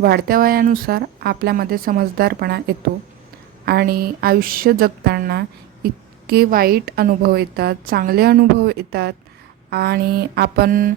वाढत्या वयानुसार आपल्यामध्ये समजदारपणा येतो आणि आयुष्य जगताना इतके वाईट अनुभव येतात, चांगले अनुभव येतात आणि आपण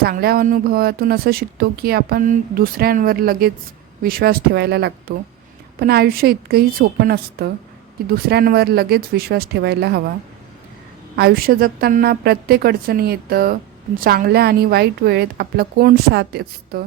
चांगल्या अनुभवातून असं शिकतो की आपण दुसऱ्यांवर लगेच विश्वास ठेवायला लागतो. पण आयुष्य इतकंही सोपं नसतं की दुसऱ्यांवर लगेच विश्वास ठेवायला हवा. आयुष्य जगताना प्रत्येक अडचणी येतं, पण चांगल्या आणि वाईट वेळेत आपलं कोण साथ असतं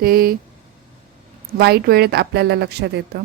ते वाईट वेळेत आपल्याला लक्षात येतं.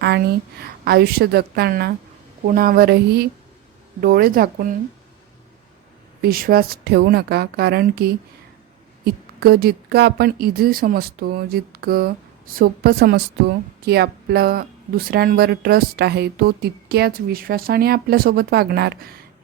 आणि आयुष्य जगताना कुणावरही डोळे झाकून विश्वास ठेवू नका, कारण की जितकं आपण इझी समजतो, जितकं सोपं समजतो की आपलं दुसऱ्यांवर ट्रस्ट आहे, तो तितक्याच विश्वासाने आपल्यासोबत वागणार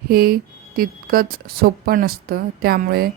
हे तितकंच सोपं नसतं. त्यामुळे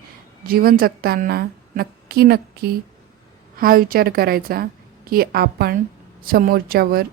जीवन जगताना नक्की हा विचार करायचा की आपण समोरच्यावर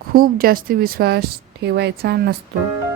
खूप जास्त विश्वास ठेवायचा नसतो.